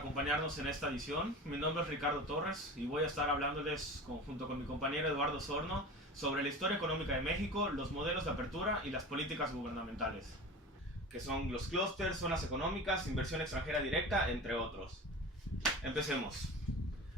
acompañarnos en esta edición. Mi nombre es Ricardo Torres y voy a estar hablándoles junto con mi compañero Eduardo Sorno sobre la historia económica de México, los modelos de apertura y las políticas gubernamentales, que son los clústeres, zonas económicas, inversión extranjera directa, entre otros. Empecemos.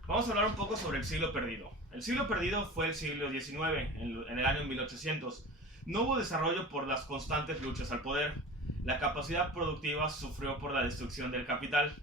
Vamos a hablar un poco sobre el siglo perdido. El siglo perdido fue el siglo XIX, en el año 1800. No hubo desarrollo por las constantes luchas al poder. La capacidad productiva sufrió por la destrucción del capital.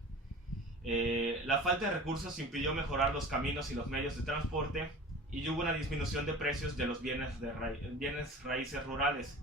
La falta de recursos impidió mejorar los caminos y los medios de transporte y hubo una disminución de precios de los bienes raíces rurales.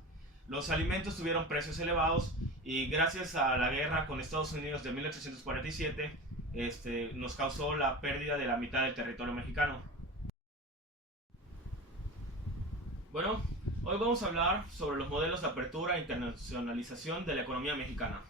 Los alimentos tuvieron precios elevados y gracias a la guerra con Estados Unidos de 1847 nos causó la pérdida de la mitad del territorio mexicano. Bueno, hoy vamos a hablar sobre los modelos de apertura e internacionalización de la economía mexicana.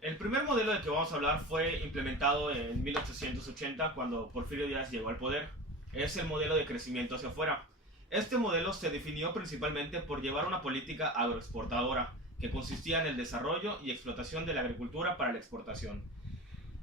El primer modelo del que vamos a hablar fue implementado en 1880 cuando Porfirio Díaz llegó al poder. Es el modelo de crecimiento hacia afuera. Este modelo se definió principalmente por llevar una política agroexportadora que consistía en el desarrollo y explotación de la agricultura para la exportación.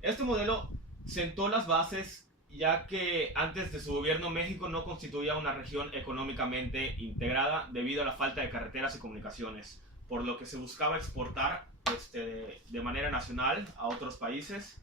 Este modelo sentó las bases ya que antes de su gobierno México no constituía una región económicamente integrada debido a la falta de carreteras y comunicaciones, por lo que se buscaba exportar de manera nacional a otros países.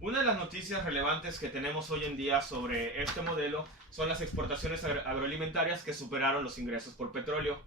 Una de las noticias relevantes que tenemos hoy en día sobre este modelo son las exportaciones agroalimentarias que superaron los ingresos por petróleo.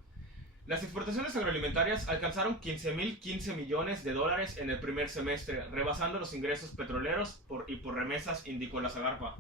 Las exportaciones agroalimentarias alcanzaron 15.015 millones de dólares en el primer semestre, rebasando los ingresos petroleros y por remesas, indicó la Zagarpa.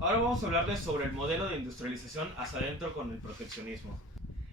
Ahora vamos a hablarles sobre el modelo de industrialización hacia adentro con el proteccionismo.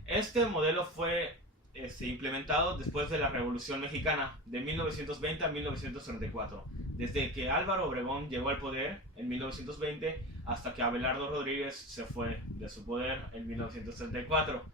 Este modelo fue implementado después de la Revolución Mexicana de 1920 a 1934, desde que Álvaro Obregón llegó al poder en 1920 hasta que Abelardo Rodríguez se fue de su poder en 1934.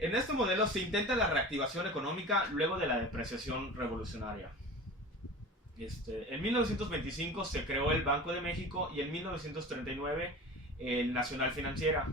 En este modelo se intenta la reactivación económica luego de la depreciación revolucionaria. En 1925 se creó el Banco de México y en 1939 el Nacional Financiera,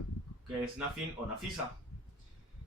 que es NAFIN o NAFISA.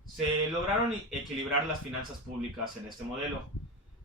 Se lograron equilibrar las finanzas públicas en este modelo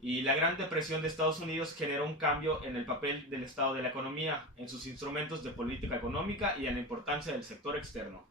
y la Gran Depresión de Estados Unidos generó un cambio en el papel del Estado de la economía, en sus instrumentos de política económica y en la importancia del sector externo.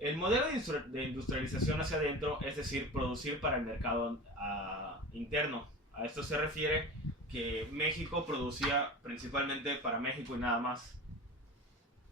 El modelo de industrialización hacia adentro, es decir, producir para el mercado interno. A esto se refiere que México producía principalmente para México y nada más.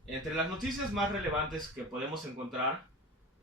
Entre las noticias más relevantes que podemos encontrar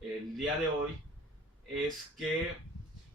el día de hoy es que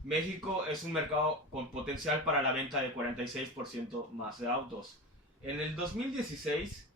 México es un mercado con potencial para la venta de 46% más de autos. En el 2016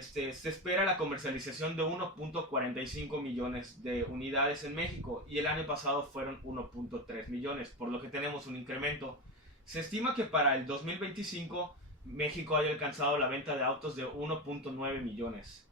se espera la comercialización de 1.45 millones de unidades en México y el año pasado fueron 1.3 millones, por lo que tenemos un incremento. Se estima que para el 2025 México haya alcanzado la venta de autos de 1.9 millones.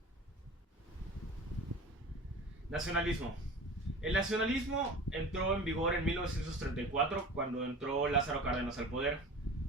Nacionalismo. El nacionalismo entró en vigor en 1934 cuando entró Lázaro Cárdenas al poder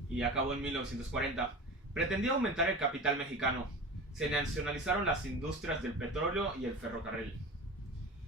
y acabó en 1940. Pretendía aumentar el capital mexicano. Se nacionalizaron las industrias del petróleo y el ferrocarril.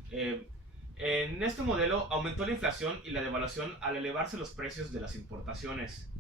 En este modelo aumentó la inflación y la devaluación al elevarse los precios de las importaciones.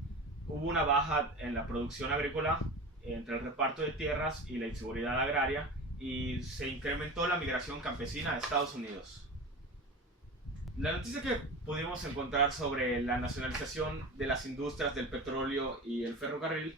Hubo una baja en la producción agrícola entre el reparto de tierras y la inseguridad agraria y se incrementó la migración campesina a Estados Unidos. La noticia que pudimos encontrar sobre la nacionalización de las industrias del petróleo y el ferrocarril,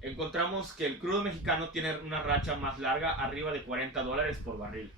encontramos que el crudo mexicano tiene una racha más larga, arriba de $40 por barril.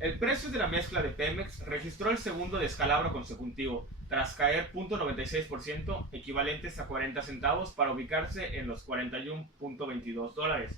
El precio de la mezcla de Pemex registró el segundo descalabro consecutivo, tras caer 0.96%, equivalentes a 40 centavos, para ubicarse en los $41.22.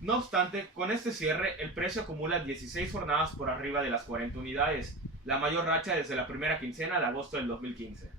No obstante, con este cierre, el precio acumula 16 jornadas por arriba de las 40 unidades, la mayor racha desde la primera quincena de agosto del 2015.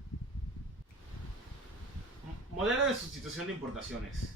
Modelo de sustitución de importaciones.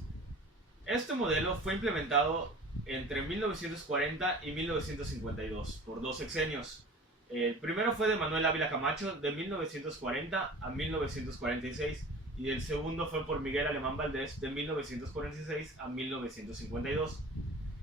Este modelo fue implementado entre 1940 y 1952 por dos sexenios. El primero fue de Manuel Ávila Camacho de 1940 a 1946 y el segundo fue por Miguel Alemán Valdés de 1946 a 1952.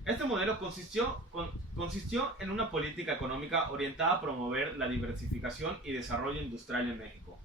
Este modelo consistió en una política económica orientada a promover la diversificación y desarrollo industrial en México.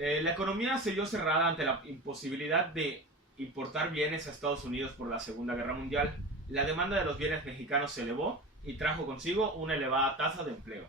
La economía se vio cerrada ante la imposibilidad de importar bienes a Estados Unidos por la Segunda Guerra Mundial. La demanda de los bienes mexicanos se elevó y trajo consigo una elevada tasa de empleo.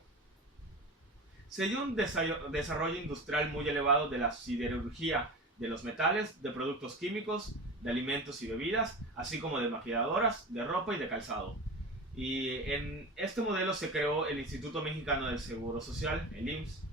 Se dio un desarrollo industrial muy elevado de la siderurgia, de los metales, de productos químicos, de alimentos y bebidas, así como de maquiladoras, de ropa y de calzado. Y en este modelo se creó el Instituto Mexicano del Seguro Social, el IMSS.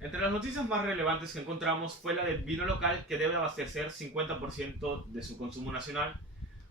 Entre las noticias más relevantes que encontramos fue la del vino local, que debe abastecer 50% de su consumo nacional.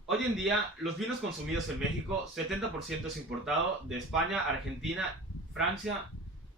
Hoy en día, los vinos consumidos en México, 70% es importado de España, Argentina, Francia,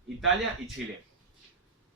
Italia y Chile.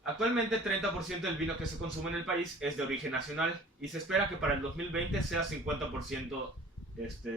Actualmente, 30% del vino que se consume en el país es de origen nacional y se espera que para el 2020 sea 50%,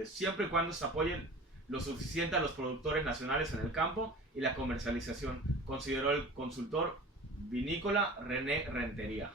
siempre y cuando se apoyen lo suficiente a los productores nacionales en el campo y la comercialización, consideró el consultor vinícola René Rentería.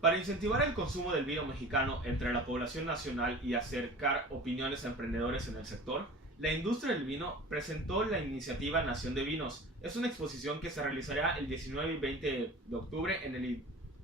Para incentivar el consumo del vino mexicano entre la población nacional y acercar opiniones a emprendedores en el sector, la industria del vino presentó la iniciativa Nación de Vinos. Es una exposición que se realizará el 19 y 20 de octubre en el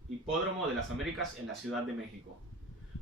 Hipódromo de las Américas en la Ciudad de México.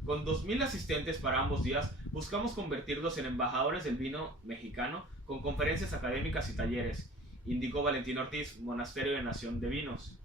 Con 2,000 asistentes para ambos días, buscamos convertirlos en embajadores del vino mexicano con conferencias académicas y talleres, indicó Valentín Ortiz, Monasterio de Nación de Vinos.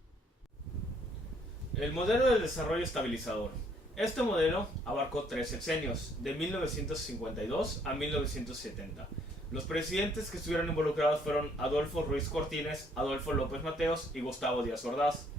El modelo del desarrollo estabilizador. Este modelo abarcó 3 sexenios, de 1952 a 1970. Los presidentes que estuvieron involucrados fueron Adolfo Ruiz Cortines, Adolfo López Mateos y Gustavo Díaz Ordaz.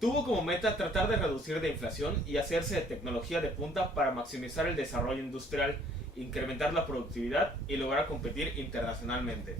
Tuvo como meta tratar de reducir la inflación y hacerse de tecnología de punta para maximizar el desarrollo industrial, incrementar la productividad y lograr competir internacionalmente.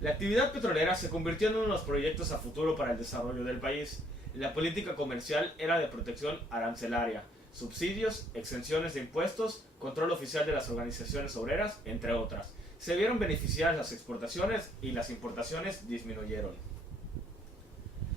La actividad petrolera se convirtió en uno de los proyectos a futuro para el desarrollo del país. La política comercial era de protección arancelaria, subsidios, exenciones de impuestos, control oficial de las organizaciones obreras, entre otras. Se vieron beneficiadas las exportaciones y las importaciones disminuyeron.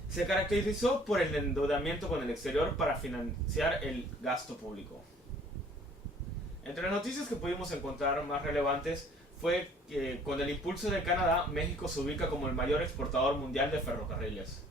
Se caracterizó por el endeudamiento con el exterior para financiar el gasto público. Entre las noticias que pudimos encontrar más relevantes fue que con el impulso de Canadá, México se ubica como el mayor exportador mundial de ferrocarriles.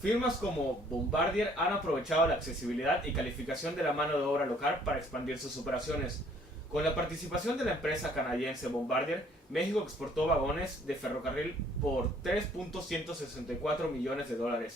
Firmas como Bombardier han aprovechado la accesibilidad y calificación de la mano de obra local para expandir sus operaciones. Con la participación de la empresa canadiense Bombardier, México exportó vagones de ferrocarril por $3.164 millones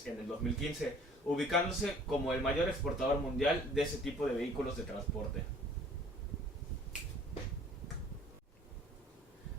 en el 2015, ubicándose como el mayor exportador mundial de ese tipo de vehículos de transporte.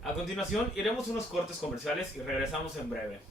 A continuación, iremos unos cortes comerciales y regresamos en breve.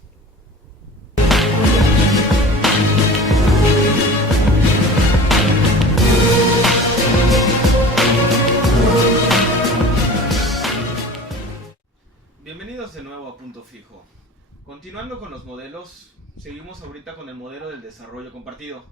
Bienvenidos de nuevo a Punto Fijo. Continuando con los modelos, seguimos ahorita con el modelo del desarrollo compartido.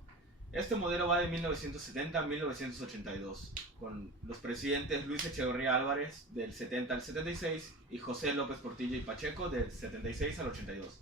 Este modelo va de 1970 a 1982, con los presidentes Luis Echeverría Álvarez del 70 al 76 y José López Portillo y Pacheco del 76 al 82.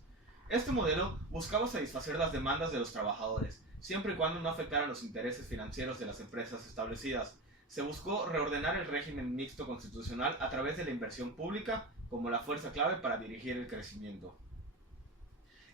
Este modelo buscaba satisfacer las demandas de los trabajadores, siempre y cuando no afectaran los intereses financieros de las empresas establecidas. Se buscó reordenar el régimen mixto constitucional a través de la inversión pública como la fuerza clave para dirigir el crecimiento.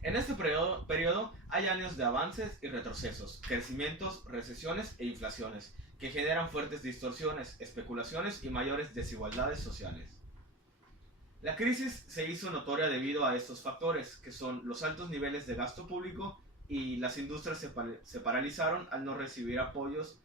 En este periodo hay años de avances y retrocesos, crecimientos, recesiones e inflaciones, que generan fuertes distorsiones, especulaciones y mayores desigualdades sociales. La crisis se hizo notoria debido a estos factores, que son los altos niveles de gasto público y las industrias se paralizaron al no recibir apoyos,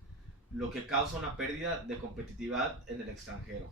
lo que causa una pérdida de competitividad en el extranjero.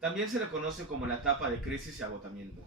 También se le conoce como la etapa de crisis y agotamiento.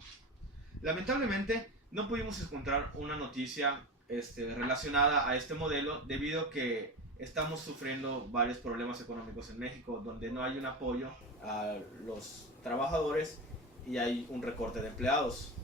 Lamentablemente, no pudimos encontrar una noticia relacionada a este modelo debido a que estamos sufriendo varios problemas económicos en México donde no hay un apoyo a los trabajadores y hay un recorte de empleados.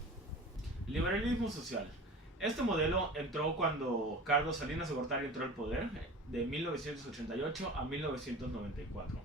Liberalismo social. Este modelo entró cuando Carlos Salinas de Gortari entró al poder de 1988 a 1994.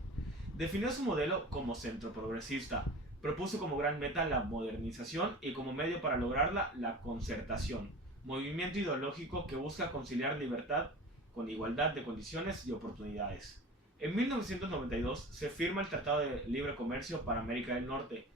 Definió su modelo como centro progresista. Propuso como gran meta la modernización y como medio para lograrla la concertación, movimiento ideológico que busca conciliar libertad con igualdad de condiciones y oportunidades. En 1992 se firma el Tratado de Libre Comercio para América del Norte,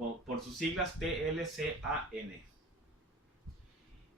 por sus siglas TLCAN.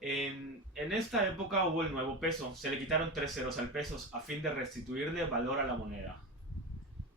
En esta época hubo el nuevo peso, se le quitaron 3 ceros al peso a fin de restituirle valor a la moneda.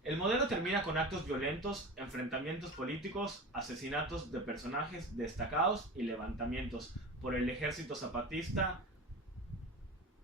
El modelo termina con actos violentos, enfrentamientos políticos, asesinatos de personajes destacados y levantamientos por el Ejército Zapatista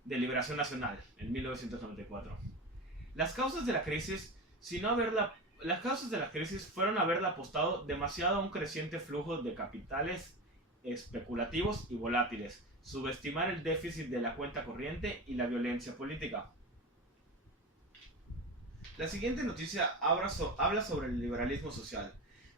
de Liberación Nacional en 1994. Las causas de la crisis fueron haberle apostado demasiado a un creciente flujo de capitales especulativos y volátiles, subestimar el déficit de la cuenta corriente y la violencia política. La siguiente noticia habla sobre el liberalismo social.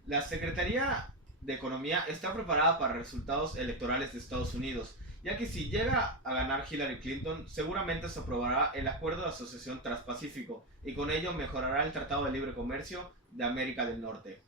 La Secretaría de Economía está preparada para resultados electorales de Estados Unidos, ya que si llega a ganar Hillary Clinton, seguramente se aprobará el Acuerdo de Asociación Transpacífico y con ello mejorará el Tratado de Libre Comercio de América del Norte.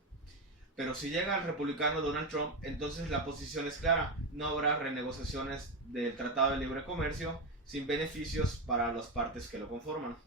Pero si llega el republicano Donald Trump, entonces la posición es clara: no habrá renegociaciones del Tratado de Libre Comercio sin beneficios para las partes que lo conforman.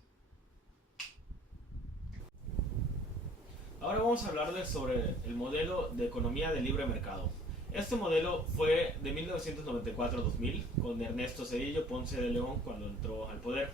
Ahora vamos a hablar sobre el modelo de economía de libre mercado. Este modelo fue de 1994 a 2000, con Ernesto Zedillo Ponce de León cuando entró al poder.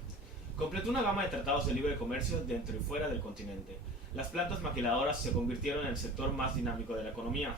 Completó una gama de tratados de libre comercio dentro y fuera del continente. Las plantas maquiladoras se convirtieron en el sector más dinámico de la economía.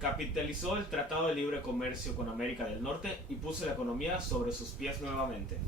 Capitalizó el Tratado de Libre Comercio con América del Norte y puso la economía sobre sus pies nuevamente.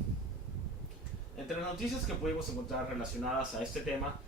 Entre las noticias que pudimos encontrar relacionadas a este tema,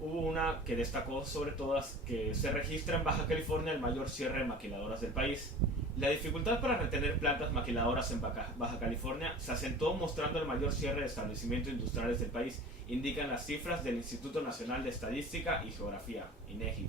hubo una que destacó sobre todas, que se registra en Baja California el mayor cierre de maquiladoras del país. La dificultad para retener plantas maquiladoras en Baja California se acentuó mostrando el mayor cierre de establecimientos industriales del país, indican las cifras del Instituto Nacional de Estadística y Geografía, INEGI.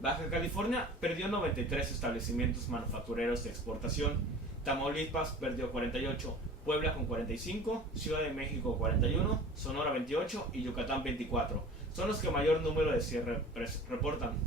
Baja California perdió 93 establecimientos manufactureros de exportación, Tamaulipas perdió 48, Puebla con 45, Ciudad de México 41, Sonora 28 y Yucatán 24. Son los que mayor número de cierre reportan.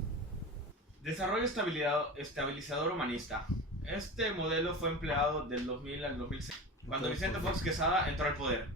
Desarrollo estabilizador humanista. Este modelo fue empleado del 2000 al 2006, cuando Vicente Fox Quesada entró al poder.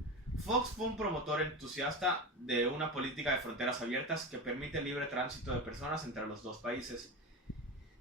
Fox fue un promotor entusiasta de una política de fronteras abiertas que permite el libre tránsito de personas entre los dos países.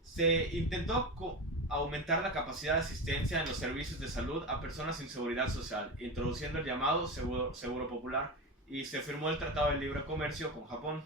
Se intentó aumentar la capacidad de asistencia en los servicios de salud a personas sin seguridad social, introduciendo el llamado seguro popular, y se firmó el Tratado de Libre Comercio con Japón.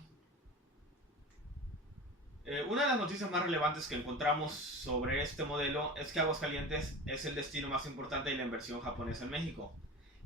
Una de las noticias más relevantes que encontramos sobre este modelo es que Aguascalientes es el destino más importante de la inversión japonesa en México.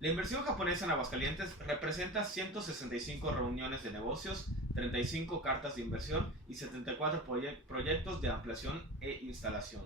La inversión japonesa en Aguascalientes representa 165 reuniones de negocios, 35 cartas de inversión y 74 proyectos de ampliación e instalación.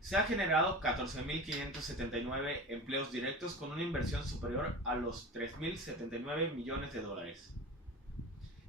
Se ha generado 14.579 empleos directos con una inversión superior a los 3.079 millones de dólares.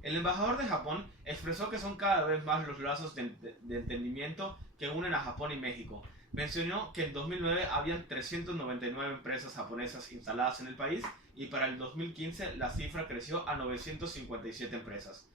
El embajador de Japón expresó que son cada vez más los lazos de entendimiento que unen a Japón y México. Mencionó que en 2009 habían 399 empresas japonesas instaladas en el país y para el 2015 la cifra creció a 957 empresas.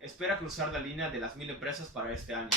Espera cruzar la línea de las 1000 empresas para este año.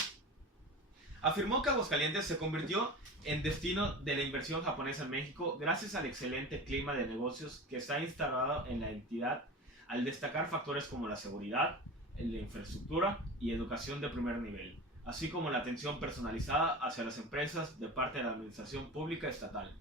Afirmó que Aguascalientes se convirtió en destino de la inversión japonesa en México gracias al excelente clima de negocios que se ha instalado en la entidad, al destacar factores como la seguridad, la infraestructura y educación de primer nivel, así como la atención personalizada hacia las empresas de parte de la administración pública estatal.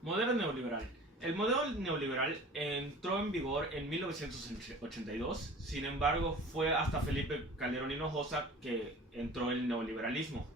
Modelo neoliberal. El modelo neoliberal entró en vigor en 1982, sin embargo fue hasta Felipe Calderón Hinojosa que entró el neoliberalismo.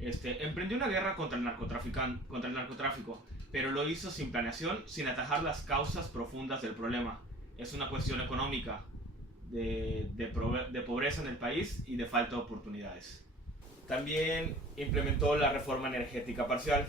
Emprendió una guerra contra el narcotráfico, pero lo hizo sin planeación, sin atajar las causas profundas del problema. Es una cuestión económica, de pobreza en el país y de falta de oportunidades. También implementó la reforma energética parcial.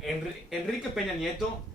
Enrique Peña Nieto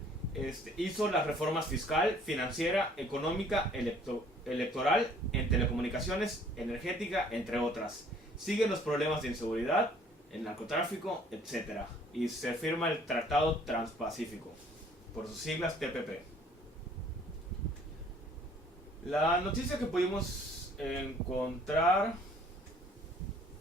hizo las reformas fiscal, financiera, económica, electoral, en telecomunicaciones, energética, entre otras. Siguen los problemas de inseguridad, el narcotráfico, etc. Y se firma el Tratado Transpacífico, por sus siglas TPP. La noticia que pudimos encontrar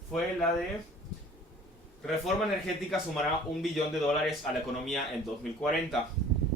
fue la de reforma energética sumará $1 billón a la economía en 2040.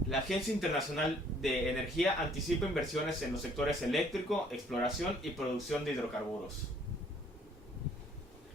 La Agencia Internacional de Energía anticipa inversiones en los sectores eléctrico, exploración y producción de hidrocarburos.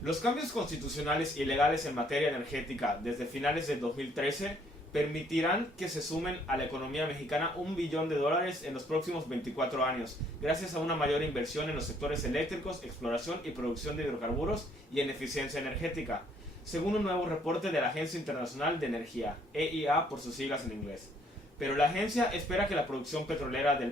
Los cambios constitucionales y legales en materia energética desde finales del 2013 permitirán que se sumen a la economía mexicana $1 billón en los próximos 24 años, gracias a una mayor inversión en los sectores eléctricos, exploración y producción de hidrocarburos y en eficiencia energética, según un nuevo reporte de la Agencia Internacional de Energía, EIA por sus siglas en inglés. Pero la agencia espera que la producción petrolera del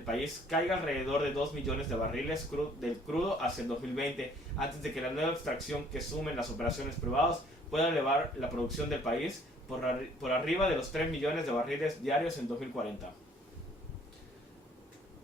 país caiga alrededor de 2 millones de barriles del crudo hacia el 2020, antes de que la nueva extracción que sumen las operaciones privadas pueda elevar la producción del país por arriba de los 3 millones de barriles diarios en 2040.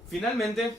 Finalmente,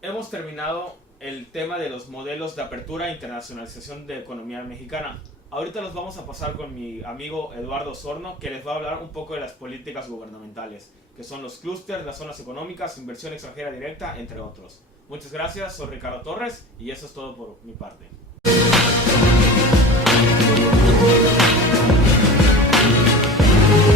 hemos terminado el tema de los modelos de apertura e internacionalización de la economía mexicana. Ahorita los vamos a pasar con mi amigo Eduardo Osorno, que les va a hablar un poco de las políticas gubernamentales, que son los clústeres, las zonas económicas, inversión extranjera directa, entre otros. Muchas gracias, soy Ricardo Torres y eso es todo por mi parte.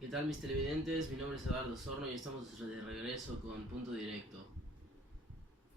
¿Qué tal, mis televidentes? Mi nombre es Eduardo Osorno y estamos de regreso con Punto Directo.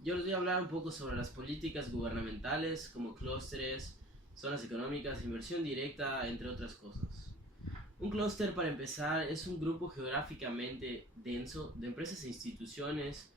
Yo les voy a hablar un poco sobre las políticas gubernamentales como clústeres, zonas económicas, inversión directa, entre otras cosas. Un clúster, para empezar, es un grupo geográficamente denso de empresas e instituciones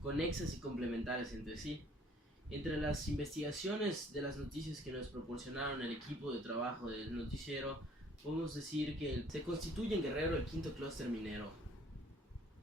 conexas y complementarias entre sí. Entre las investigaciones de las noticias que nos proporcionaron el equipo de trabajo del noticiero, podemos decir que se constituye en Guerrero el quinto clúster minero.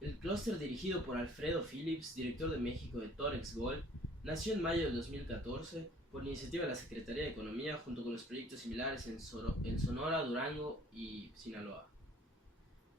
El clúster, dirigido por Alfredo Phillips, director de México de Torex Gold, nació en mayo de 2014 por iniciativa de la Secretaría de Economía junto con los proyectos similares en Sonora, Durango y Sinaloa.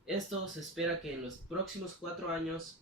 Esto se espera que en los próximos 4 años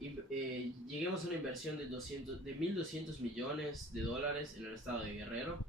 lleguemos a una inversión de 1.200 millones de dólares en el estado de Guerrero,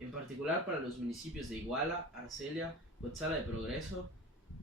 en particular para los municipios de Iguala, Arcelia, Coatzala de Progreso,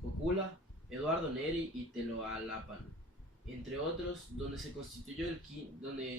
Cocula, Eduardo Neri y Teloalapan, entre otros, donde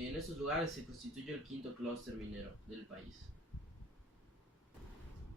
en estos lugares se constituyó el quinto clúster minero del país.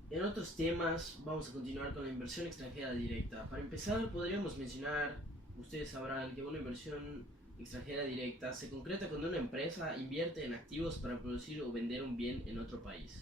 En otros temas, vamos a continuar con la inversión extranjera directa. Para empezar, podríamos mencionar, ustedes sabrán, que una inversión extranjera directa se concreta cuando una empresa invierte en activos para producir o vender un bien en otro país.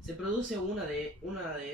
Se produce una de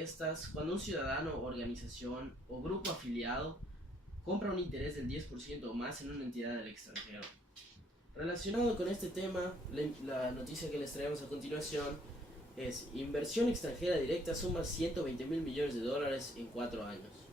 estas cuando un ciudadano, organización o grupo afiliado compra un interés del 10% o más en una entidad del extranjero. Relacionado con este tema, la noticia que les traemos a continuación es: inversión extranjera directa suma 120 mil millones de dólares en 4 años.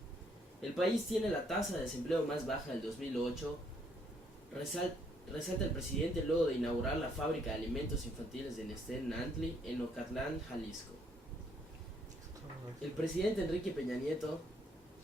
El país tiene la tasa de desempleo más baja del 2008, resalta el presidente luego de inaugurar la fábrica de alimentos infantiles de Nestlé Nantli en Ocotlán, Jalisco. El presidente Enrique Peña Nieto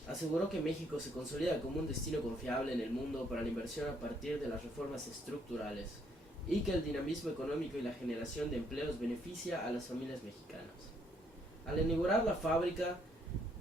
aseguró que México se consolida como un destino confiable en el mundo para la inversión a partir de las reformas estructurales y que el dinamismo económico y la generación de empleos beneficia a las familias mexicanas. Al inaugurar la fábrica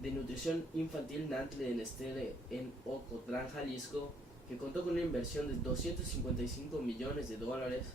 de nutrición infantil Nantli de Nestlé en Ocotlán, Jalisco, que contó con una inversión de 255 millones de dólares,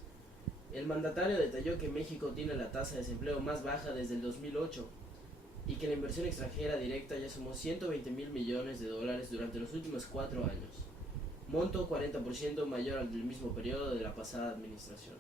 el mandatario detalló que México tiene la tasa de desempleo más baja desde el 2008 y que la inversión extranjera directa ya sumó 120 mil millones de dólares durante los últimos 4 años, monto 40% mayor al del mismo periodo de la pasada administración.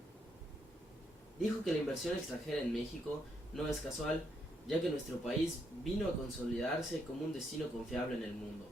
Dijo que la inversión extranjera en México no es casual, ya que nuestro país vino a consolidarse como un destino confiable en el mundo,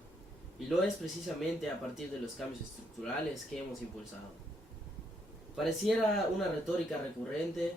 y lo es precisamente a partir de los cambios estructurales que hemos impulsado. Pareciera una retórica recurrente,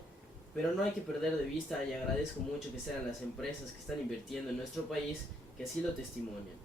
pero no hay que perder de vista, y agradezco mucho que sean las empresas que están invirtiendo en nuestro país que así lo testimonian,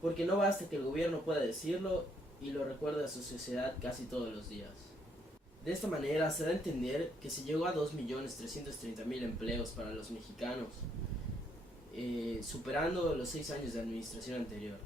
porque no basta que el gobierno pueda decirlo y lo recuerde a su sociedad casi todos los días. De esta manera se da a entender que se llegó a 2.330.000 empleos para los mexicanos, superando los 6 años de administración anterior.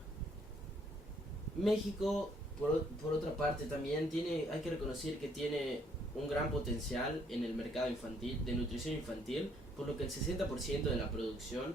México, por otra parte, también hay que reconocer que tiene un gran potencial en el mercado infantil, de nutrición infantil, por lo que el 60% de la producción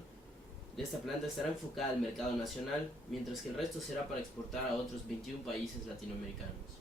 de esta planta estará enfocada al mercado nacional, mientras que el resto será para exportar a otros 21 países latinoamericanos.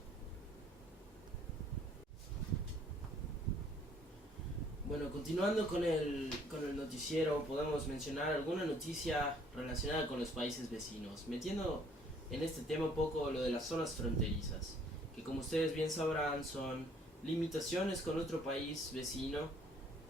Bueno, continuando con el noticiero, podemos mencionar alguna noticia relacionada con los países vecinos, metiendo en este tema un poco lo de las zonas fronterizas, que como ustedes bien sabrán son limitaciones con otro país vecino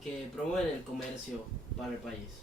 que promueven el comercio para el país.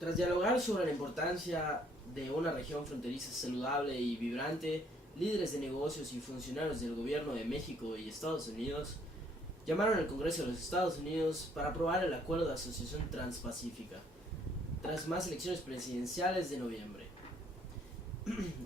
Tras dialogar sobre la importancia de una región fronteriza saludable y vibrante, líderes de negocios y funcionarios del gobierno de México y Estados Unidos llamaron al Congreso de los Estados Unidos para aprobar el Acuerdo de Asociación Transpacífica, tras más elecciones presidenciales de noviembre.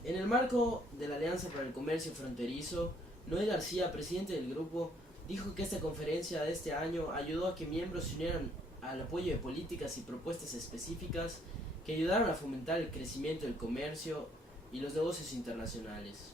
En el marco de la Alianza para el Comercio Fronterizo, Noé García, presidente del grupo, dijo que esta conferencia de este año ayudó a que miembros se unieran al apoyo de políticas y propuestas específicas que ayudaron a fomentar el crecimiento del comercio y los negocios internacionales,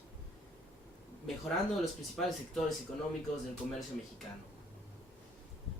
mejorando los principales sectores económicos del comercio mexicano.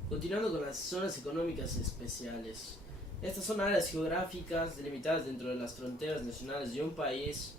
Continuando con las zonas económicas especiales. Estas son áreas geográficas delimitadas dentro de las fronteras nacionales de un país,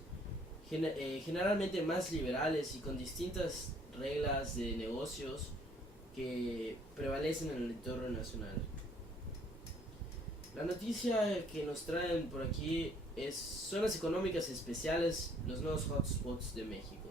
generalmente más liberales y con distintas reglas de negocios que prevalecen en el entorno nacional. La noticia que nos traen por aquí es zonas económicas especiales, los nuevos hotspots de México.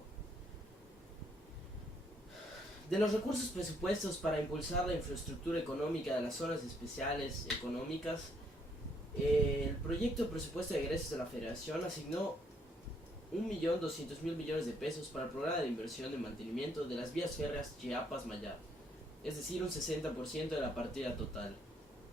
De los recursos presupuestos para impulsar la infraestructura económica de las zonas especiales económicas, el proyecto de presupuesto de egresos de la Federación asignó 1.200.000 millones de pesos para el programa de inversión de mantenimiento de las vías férreas Chiapas-Mayar, es decir, un 60% de la partida total.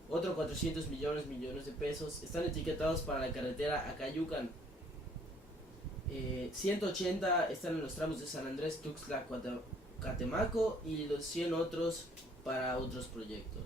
Otros 400 millones de pesos están etiquetados para la carretera Acayucan. 180 están en los tramos de San Andrés, Tuxtla, Catemaco y los 100 otros para otros proyectos.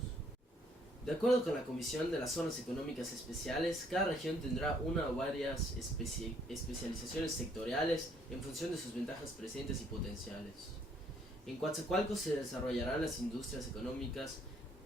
De acuerdo con la Comisión de las Zonas Económicas Especiales, cada región tendrá una o varias especializaciones sectoriales en función de sus ventajas presentes y potenciales. En Coatzacoalcos se desarrollarán las industrias económicas,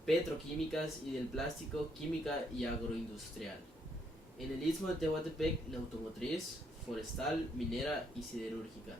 petroquímicas y del plástico, química y agroindustrial. En el Istmo de Tehuantepec, la automotriz, forestal, minera y siderúrgica.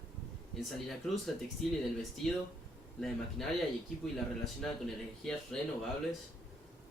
En Salina Cruz, la textil y del vestido, la de maquinaria y equipo y la relacionada con energías renovables.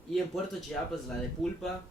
Y en Puerto Chiapas, la de pulpa,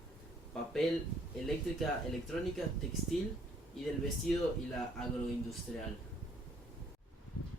papel, eléctrica, electrónica, textil y del vestido y la agroindustrial.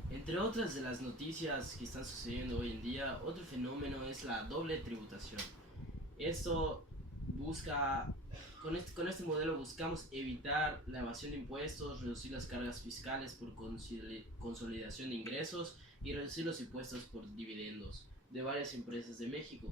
Entre otras de las noticias que están sucediendo hoy en día, otro fenómeno es la doble tributación. Esto busca, con este modelo buscamos evitar la evasión de impuestos, reducir las cargas fiscales por consolidación de ingresos y reducir los impuestos por dividendos de varias empresas de México.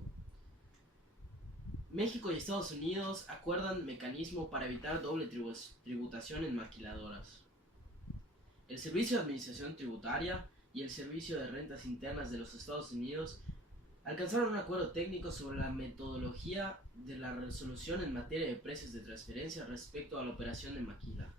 México y Estados Unidos acuerdan mecanismo para evitar doble tributación en maquiladoras. El Servicio de Administración Tributaria y el Servicio de Rentas Internas de los Estados Unidos alcanzaron un acuerdo técnico sobre la metodología de la resolución en materia de precios de transferencia respecto a la operación de maquila.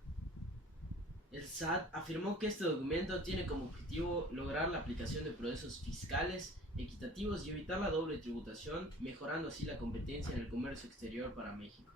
El SAT afirmó que este documento tiene como objetivo lograr la aplicación de procesos fiscales equitativos y evitar la doble tributación, mejorando así la competencia en el comercio exterior para México.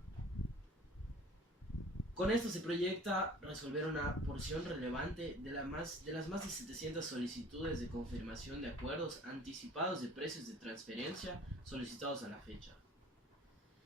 Con esto se proyecta resolver una porción relevante de las más de 700 solicitudes de confirmación de acuerdos anticipados de precios de transferencia solicitados a la fecha.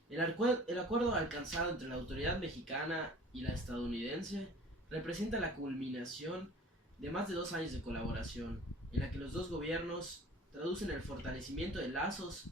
El acuerdo alcanzado entre la autoridad mexicana y la estadounidense representa la culminación de más de 2 años de colaboración, en la que los dos gobiernos traducen el fortalecimiento de lazos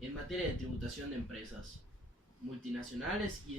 en materia de tributación de empresas multinacionales y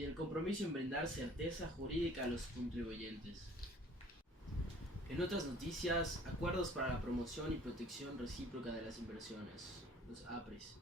del compromiso en brindar certeza jurídica a los contribuyentes. En otras noticias, acuerdos para la promoción y protección recíproca de las inversiones, los APRIs.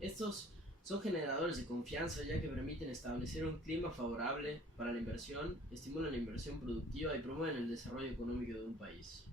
Estos son generadores de confianza ya que permiten establecer un clima favorable para la inversión, estimulan la inversión productiva y promueven el desarrollo económico de un país.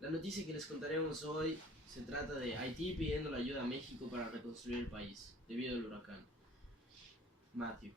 La noticia que les contaremos hoy se trata de Haití pidiendo la ayuda a México para reconstruir el país debido al huracán Matthew.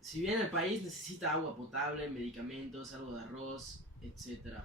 Si bien el país necesita agua potable, medicamentos, algo de arroz, etc.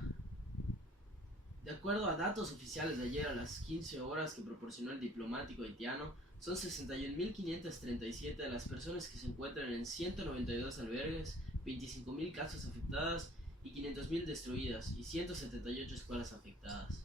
De acuerdo a datos oficiales de ayer a las 15 horas que proporcionó el diplomático haitiano, son 61.537 de las personas que se encuentran en 192 albergues, 25.000 casas afectadas y 500.000 destruidas y 178 escuelas afectadas.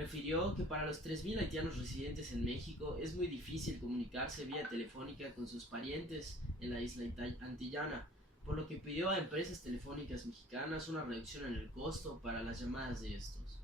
refirió que para los 3.000 haitianos residentes en México es muy difícil comunicarse vía telefónica con sus parientes en la isla antillana, por lo que pidió a empresas telefónicas mexicanas una reducción en el costo para las llamadas de estos.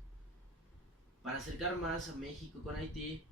Para acercar más a México con Haití,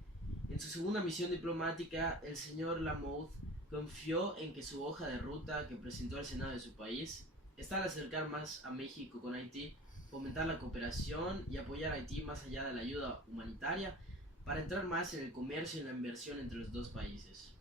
en su segunda misión diplomática, el señor Lamothe confió en que su hoja de ruta que presentó al Senado de su país está al acercar más a México con Haití, fomentar la cooperación y apoyar a Haití más allá de la ayuda humanitaria para entrar más en el comercio y en la inversión entre los dos países.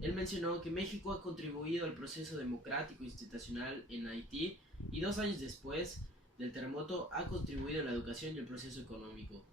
Él mencionó que México ha contribuido al proceso democrático e institucional en Haití y 2 años después del terremoto ha contribuido en la educación y el proceso económico.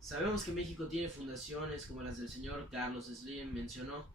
Sabemos que México tiene fundaciones como las del señor Carlos Slim mencionó,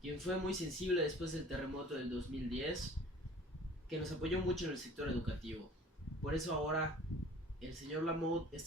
quien fue muy sensible después del terremoto del 2010, que nos apoyó mucho en el sector educativo. Por eso ahora el señor Lamothe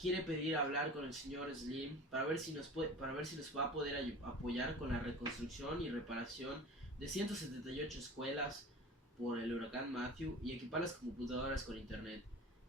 quiere pedir hablar con el señor Slim para ver si nos va a poder apoyar con la reconstrucción y reparación de 178 escuelas por el huracán Matthew y equiparlas con computadoras con internet,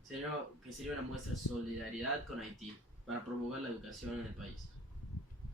que sería una muestra de solidaridad con Haití para promover la educación en el país.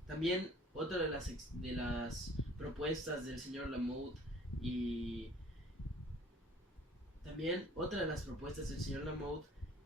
También otra de las propuestas del señor Lamothe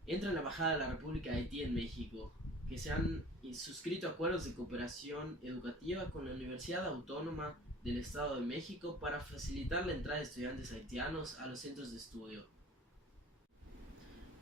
entra en la Embajada de la República de Haití en México, que se han suscrito acuerdos de cooperación educativa con la Universidad Autónoma del Estado de México para facilitar la entrada de estudiantes haitianos a los centros de estudio.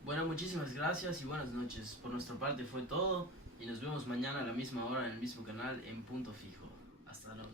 Bueno, muchísimas gracias y buenas noches. Por nuestra parte fue todo y nos vemos mañana a la misma hora en el mismo canal en Punto Fijo. Hasta luego.